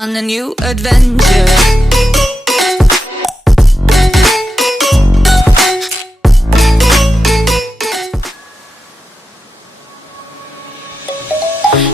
On a new adventure.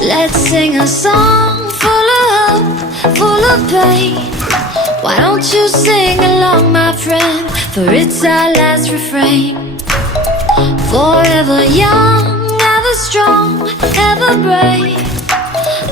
Let's sing a song full of hope, full of pain. Why don't you sing along, my friend? For it's our last refrain. Forever young, ever strong, ever brave.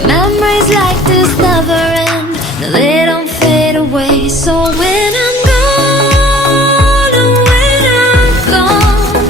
Memories like this never end. No, they don't fade away. So when I'm gone, oh, when I'm gone,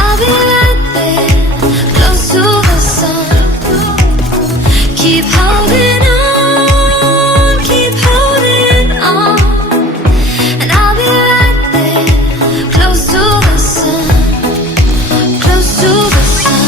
I'll be right there, close to the sun. Keep holding on, keep holding on, and I'll be right there, close to the sun, close to the sun.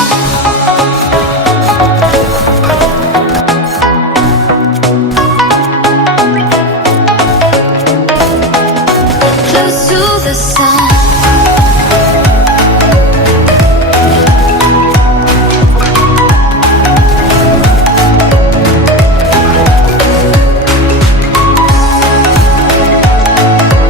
Close to the sun.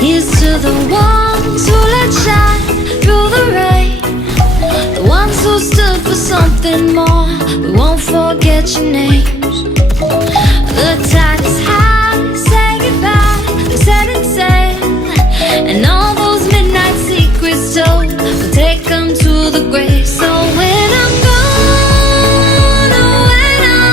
Here's to the ones who let shine through the rain, the ones who stood for something more. We won't forget your name.